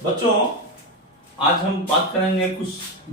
बच्चों, आज हम बात करेंगे कुछ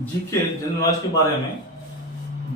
जीके जनरल नॉलेज के बारे में।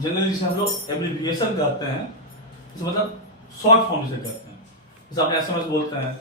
जनरली जिसे हम लोग एब्रिविएशन कहते हैं, इसे मतलब शॉर्ट फॉर्म जिसे कहते हैं। जैसे आपने एसएमएस बोलते हैं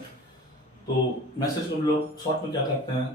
तो मैसेज को हम लोग शॉर्ट में क्या करते हैं,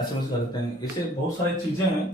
एसएमएस करते हैं। ऐसे बहुत सारी चीजें हैं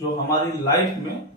जो हमारी लाइफ में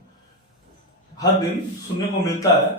हर दिन सुनने को मिलता है,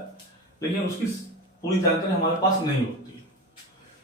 लेकिन उसकी पूरी जानकारी हमारे पास नहीं होती।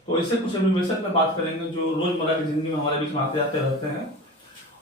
तो इससे कुछ एब्रिविएशन में बात करेंगे जो रोजमर्रा की जिंदगी में हमारे बीच में आते जाते रहते हैं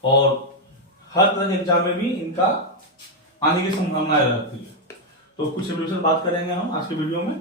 और हर तरह के एग्जाम में भी इनका आने की संभावनाएं रहती है। तो कुछ एब्रिविएशन बात करेंगे हम आज के वीडियो में।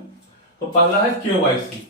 तो पहला है केवाईसी।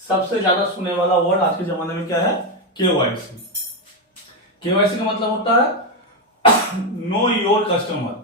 सबसे ज्यादा सुने वाला वर्ड आज के जमाने में क्या है? केवाईसी। केवाईसी का मतलब होता है know your customer.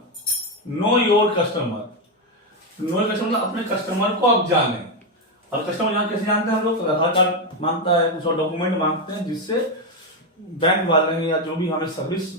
Know your customer. Know your customer मतलब अपने कस्टमर को आप जाने। और कस्टमर जान कैसे जानते हैं हम लोग? आधार कार्ड मांगता है, कुछ और डॉक्यूमेंट मांगते हैं जिससे बैंक वाले हैं या जो भी हमें सर्विस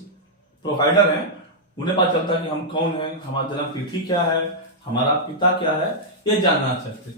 प्रोवाइडर हैं उन्हें पता चलता है कि हम कौन है, हमारा जन्म तिथि क्या है, हमारा पिता क्या है, ये जानना चाहते।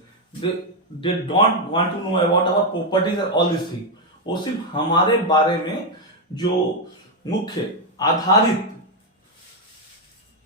They don't want to know about our properties और ऑल दिस थिंग। वो सिर्फ हमारे बारे में जो मुख्य आधारित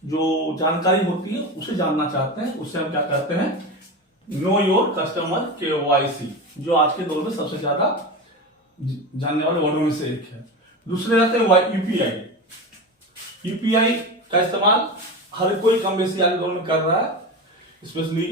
जो जानकारी होती है उसे जानना चाहते हैं। उससे हम क्या करते हैं? नो योर कस्टमर केवाईसी, जो आज के दौर में सबसे ज्यादा जानने वाले वर्डों में से एक है। दूसरे रहते हैं यूपीआई। यूपीआई का इस्तेमाल हर कोई कम बेसी आज के दौर में कर रहा है, स्पेशली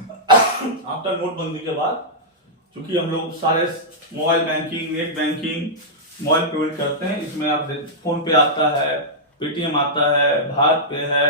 आफ्टर नोटबंदी के बाद। क्योंकि हम लोग सारे mobile banking, net banking, mobile payment करते हैं। इसमें आप फोन पे आता है, पेटीएम आता है, भारत पे है,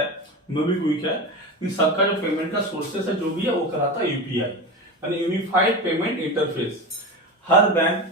मोबीक्विक है। इन सबका जो पेमेंट का सोर्सेस है जो भी है वो कराता है यूपीआई, यानी यूनिफाइड पेमेंट इंटरफेस। हर बैंक,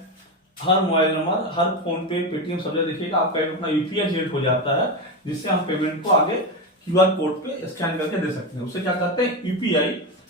हर मोबाइल नंबर, हर फोन पे, पेटीएम सब जगह देखिएगा आपका एक अपना यूपीआई जनरेट हो जाता है, जिससे हम पेमेंट को आगे क्यूआर कोड पे स्कैन करके दे सकते हैं। उसे क्या कहते हैं? UPI,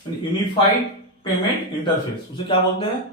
unified payment interface. उसे क्या बोलते हैं?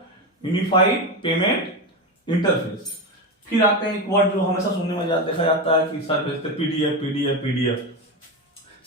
Unified payment interface. फिर आते हैं एक वर्ड जो हमेशा सुनने में देखा जाता है कि सर भेजते पीडीएफ पीडीएफ पीडीएफ।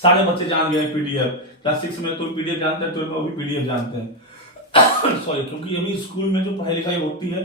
सारे बच्चे जान गए पीडीएफ। क्लास 6 में तो पीडीएफ जानते हैं, तो अभी पीडीएफ जानते हैं। सॉरी, क्योंकि अभी स्कूल में जो पढ़ाई लिखाई होती है,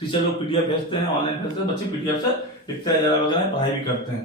टीचर लोग पीडीएफ भेजते हैं, ऑनलाइन भेजते हैं, बच्चे पीडीएफ से लिखते हैं, वगैरह पढ़ाई भी करते हैं।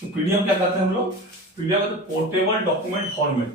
तो पीडीएफ क्या करते हैं हम लोग? पीडीएफ मतलब portable document format.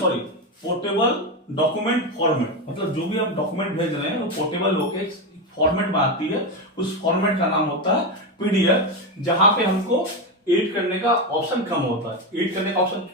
Sorry, portable document format मतलब जो भी आप डॉक्यूमेंट भेज रहे हैं वो पोर्टेबल होके फॉर्मेट में आती है। उस फॉर्मेट का नाम होता है पीडीएफ, जहां पे हमको एडिट करने का ऑप्शन कम होता है। एडिट करने का ऑप्शन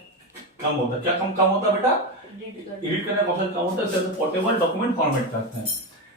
कम होता है। क्या कम होता है बेटा? एडिट करने का ऑप्शन कम होता है, इसे पोर्टेबल डॉक्यूमेंट फॉर्मेट करते हैं।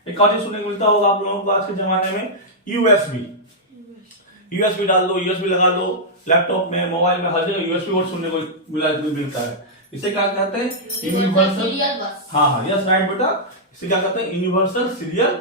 एक और चीज सुनने को मिलता होगा आप लोगों को आज के जमाने में, यूएसबी। यूएसबी डाल दो, यूएसबी लगा दो, लैपटॉप में, मोबाइल में, हर जगह यूएसबी वर्ड सुनने को मिलता है। इसे क्या कहते हैं? यूनिवर्सल। हाँ, यस राइट बेटा। इसे क्या कहते हैं? Universal serial.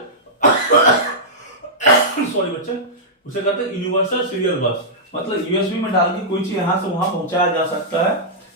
सॉरी बच्चे, उसे कहते हैं यूनिवर्सल सीरियल बस। मतलब यूएसबी में डाल के कोई चीज यहां से वहां पहुंचाया जा सकता है,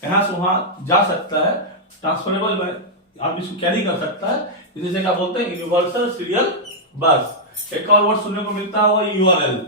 यहां से वहां जा सकता है, ट्रांसफरेबल में आप इसको कैरी कर सकता है। इसे क्या बोलते हैं? यूनिवर्सल सीरियल बस। एक और वर्ड सुनने को मिलता है वो यूआरएल।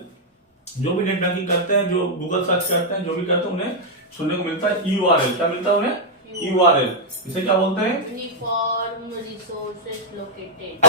जो भी नेट बैंकिंग करते हैं, जो गूगल सर्च करते हैं, जो भी करते हैं, उन्हें सुनने को मिलता है यूआरएल। क्या मिलता है उन्हें? यूआरएल। इसे क्या बोलते हैं? Uniform resources located.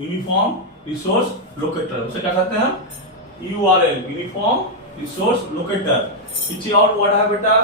Uniform resource locator. उसे क्या कहते हैं हम? URL, uniform resource locator. पीछे और वर्ड है बेटा,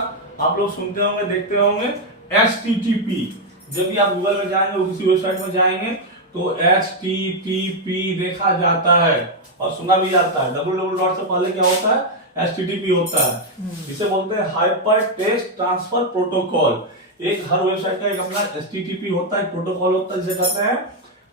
आप लोग सुनते होंगे, देखते होंगे, एचटीटीपी। जब भी आप गूगल में जाएंगे, किसी वेबसाइट में जाएंगे तो एचटीटीपी देखा जाता है और सुना भी जाता है। www से पहले क्या होता है? एचटीटीपी होता है। इसे बोलते हैं हाइपर टेक्स्ट ट्रांसफर प्रोटोकॉल। एक हर वेबसाइट का एक अपना एचटीटीपी होता है, प्रोटोकॉल होता है, जिसे कहते हैं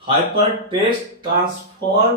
हाइपर टेक्स्ट ट्रांसफर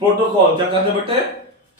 प्रोटोकॉल। क्या कहते हैं बेटे?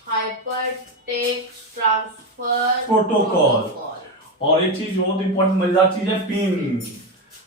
Hyper text transfer protocol. और एक चीज बहुत इंपॉर्टेंट मजेदार चीज है, पिन।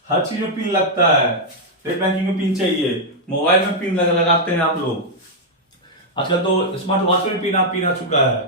हर चीज में पिन लगता है। नेट बैंकिंग में पिन चाहिए, मोबाइल में पिन लगाते हैं आप लोग। आजकल तो स्मार्ट वॉच में पिन आ चुका है,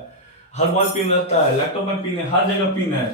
हर मोबाइल पिन रहता है, लैपटॉप में पिन है, हर जगह पिन है।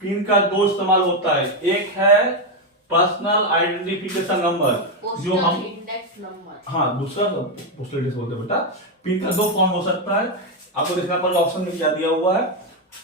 पिन का दो इस्तेमाल होता है। एक है पर्सनल आइडेंटिफिकेशन नंबर, जो हम इंडेक्स नंबर। हाँ, दूसरा पोस्टल एड्रेस बोलते हैं बेटा। पिन का दो फॉर्म हो सकता है, आपको देखना पड़ेगा ऑप्शन में क्या दिया हुआ है।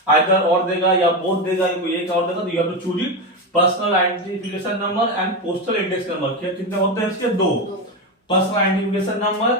आइदर और देगा या बोथ देगा, या कोई एक और देगा, तो you have to choose it. Personal identification number and postal index number. क्या कितने होते हैं इसके? दो। Personal identification number,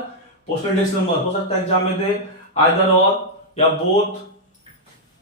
postal address number. हो सकता है एग्जाम में दे आइदर और या बोथ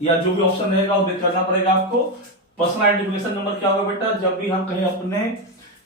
या जो भी ऑप्शन रहेगा वो करना पड़ेगा आपको। पर्सनल आइडेंटिफिकेशन नंबर क्या होगा बेटा, जब भी हम कहीं अपने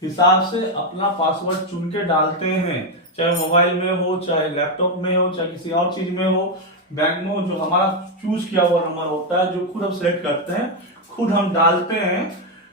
हिसाब से अपना पासवर्ड चुन के डालते हैं, चाहे मोबाइल में हो, चाहे लैपटॉप में हो, चाहे किसी और चीज में हो, बैंक में हो, जो हमारा चूज किया हुआ नंबर होता है, जो खुद हम सेलेक्ट करते हैं, खुद हम डालते हैं,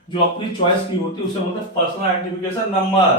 जो अपनी चॉइस की होती है, उसे बोलते हैं पर्सनल आइडेंटिफिकेशन नंबर।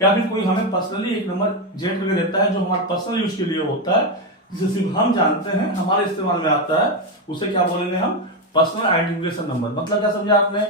या फिर कोई हमें पर्सनली एक नंबर जेनरेट करके देता है जो हमारे पर्सनल यूज के लिए होता है, जिसे सिर्फ हम जानते हैं, हमारे इस्तेमाल में आता है, उसे क्या बोलेंगे हम, पर्सनल आइडेंटिफिकेशन नंबर। मतलब क्या समझा आपने,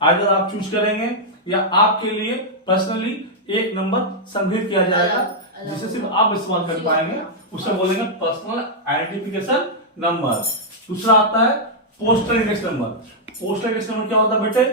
अगर आप चूज करेंगे या आपके लिए पर्सनली एक नंबर संग्रहित किया जाएगा जिसे सिर्फ आप इस्तेमाल कर पाएंगे, उसे बोलेंगे पर्सनल आइडेंटिफिकेशन नंबर। दूसरा आता है postal index number. Postal index number क्या होता है बेटे,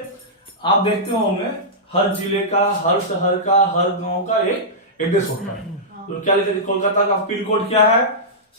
आप देखते होंगे हर जिले का, हर शहर का, हर गांव का एक एड्रेस होता है। तो क्या लिखे, कोलकाता का पिन कोड क्या है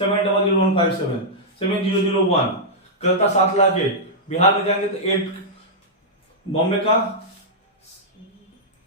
700157, 7001, कलकत्ता 7,01,000, बिहार में जाएंगे तो 8, बॉम्बे का,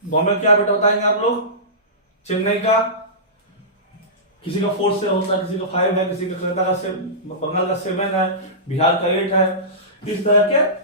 बॉम्बे क्या बेटा बताएंगे आप लोग, चेन्नई का, किसी का 4 से होता है, किसी का 5 है, किसी का कलकत्ता का बंगाल का 7 है, बिहार का 8 है। इस तरह के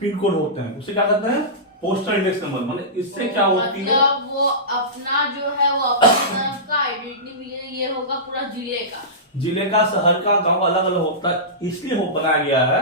पिन कोड होते हैं, उसे क्या कहते हैं, पोस्टल इंडेक्स नंबर। मतलब इससे क्या होती है, मतलब वो अपना जो है वो अपनी तरफ का आइडेंटिफिकेशन ये होगा पूरा जिले का, जिले का, शहर का, गांव अलग अलग होता है। इसलिए वो बनाया गया है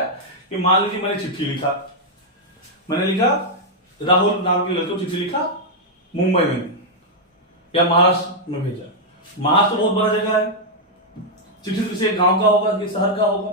कि मान लीजिए मैंने चिट्ठी लिखा, मैंने लिखा राहुल नाम के लड़के को चिट्ठी लिखा मुंबई में या महाराष्ट्र में भेजा। महाराष्ट्र बहुत बड़ा जगह है, चिट्ठी किसी गांव का होगा कि शहर का होगा,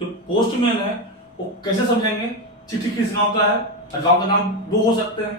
तो पोस्टमैन है वो कैसे समझेंगे चिट्ठी किस गांव का है। गांव का नाम 2 हो सकते हैं,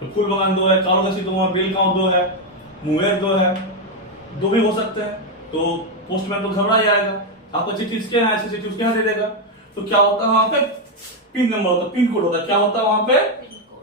तो फूलबागान 2 है, कालोगाछी 2 है, बेलगांव 2 है, मुंगेर 2 है, 2 भी हो सकते हैं। तो पोस्टमैन तो घबरा जाएगा, आपका चिट्ठी इसके यहाँ, ऐसी चिट्ठी उसके यहाँ दे देगा। तो क्या होता है वहां पे पिन नंबर होता है, पिन कोड होता है। क्या होता है वहां पे,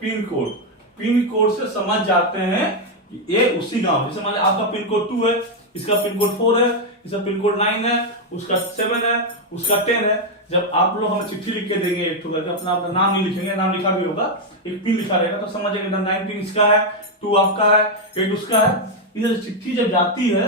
पिन कोड। पिन कोड से समझ जाते हैं कि ये उसी गांव, जैसे मान लीजिए आपका पिन कोड 2 है, इसका पिन कोड 4 है, इसका पिन कोड 9 है, उसका 7 है, उसका 10 है। जब आप लोग हमें चिट्ठी लिख के देंगे एक तो करके, अपना नाम नहीं लिखेंगे, नाम लिखा भी होगा, एक पिन लिखा रहेगा, तो समझेंगे 9 पिन इसका है, 2 आपका है, 8 उसका है। इधर चिट्ठी जब जाती है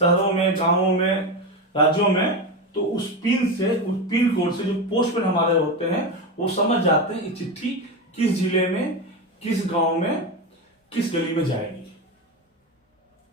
शहरों में, गांवों में, राज्यों में, तो उस पिन से, उस पिन कोड से जो पोस्टमैन हमारे होते हैं वो समझ जाते हैं ये चिट्ठी किस जिले में, किस गांव में, किस गली में जाएगी।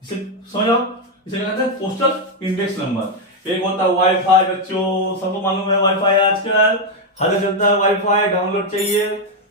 इसे समझ आओ, इसे कहते हैं पोस्टल इंडेक्स नंबर। एक होता है वाईफाई, बच्चों सबको मालूम है वाईफाई आजकल हर चलता है, वाईफाई डाउनलोड चाहिए,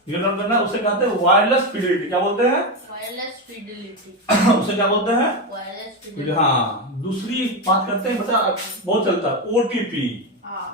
ये डाउनलोड करना, उसे कहते हैं वायरलेस फिडेलिटी। क्या बोलते हैं, वायरलेस फिडेलिटी, उसे क्या बोलते हैं, वायरलेस फिडेलिटी। हाँ। दूसरी बात करते हैं बच्चा, बहुत चलता है ओटीपी। हाँ,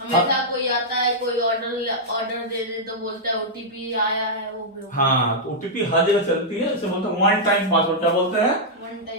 हमेशा कोई आता है, कोई ऑर्डर दे दे तो बोलते हैं ओटीपी आया है, वो हाँ, तो ओटीपी हर जगह चलती है, इसे बोलते हैं वन टाइम पासवर्ड। क्या बोलते हैं,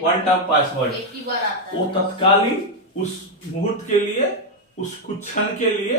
वन टाइम पासवर्ड। एक ही बार आता है, वो तत्कालीन उस मुहूर्त के लिए, उस कुछ क्षण के लिए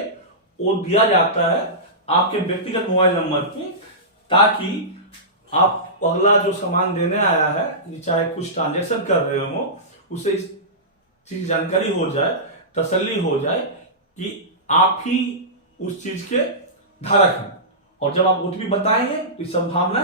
वो दिया जाता है आपके व्यक्तिगत मोबाइल नंबर पे, ताकि आप अगला जो सामान देने आया है, चाहे कुछ ट्रांजेक्शन कर रहे हो, उसे इस चीज जानकारी हो जाए, तसल्ली हो जाए कि आप ही उस चीज के धारक हैं। और जब आप ओटीपी बताएंगे तो इस संभावना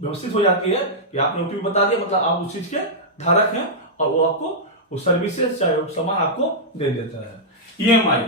व्यवस्थित हो जाती है कि आपने ओटीपी बता दिया, मतलब आप उस चीज के धारक हैं और वो आपको उस सर्विसेज, चाहे वो सामान आपको दे देता है। ईएमआई,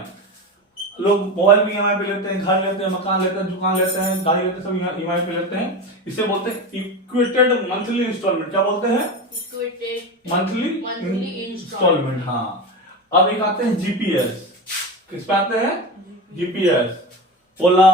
लोग मोबाइल में ईएमआई पे लेते हैं, घर लेते हैं, मकान लेते हैं, दुकान लेते हैं, गाड़ी लेते हैं, सब ईएमआई पे लेते हैं। इसे बोलते हैं इक्वेटेड मंथली इंस्टॉलमेंट। क्या बोलते हैं, इक्वेटेड मंथली इंस्टॉलमेंट। हाँ। अब एक आते हैं जीपीएस। किस पे आते हैं, जीपीएस। ओला,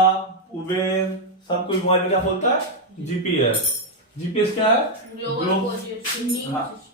उबेर, सब कोई मोबाइल में क्या बोलता है, जीपीएस। जीपीएस क्या है,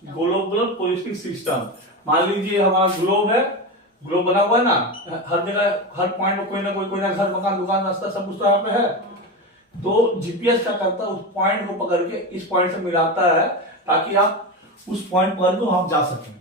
ग्लोबल पोजिशनिंग सिस्टम। मान लीजिए हमारा ग्लोब है, ग्लोब बना हुआ है ना, हर जगह, हर पॉइंट में कोई ना कोई ना घर, मकान, दुकान, रास्ता सब कुछ तो यहाँ पे है। तो जीपीएस क्या करता है, उस पॉइंट को पकड़ के इस पॉइंट से मिलाता है, ताकि आप उस पॉइंट पर को आप जा सकें।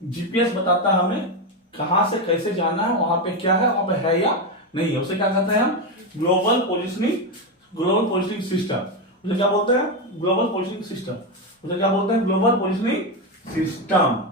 जीपीएस बताता है हमें कहां से कैसे जाना है, वहां पे क्या है, वहां पे है या नहीं है। उसे क्या कहते हैं हम, ग्लोबल पोजिशनिंग सिस्टम। उसे क्या बोलते हैं, ग्लोबल पोजिशनिंग सिस्टम। उसे क्या बोलते हैं, ग्लोबल पोजिशनिंग सिस्टम।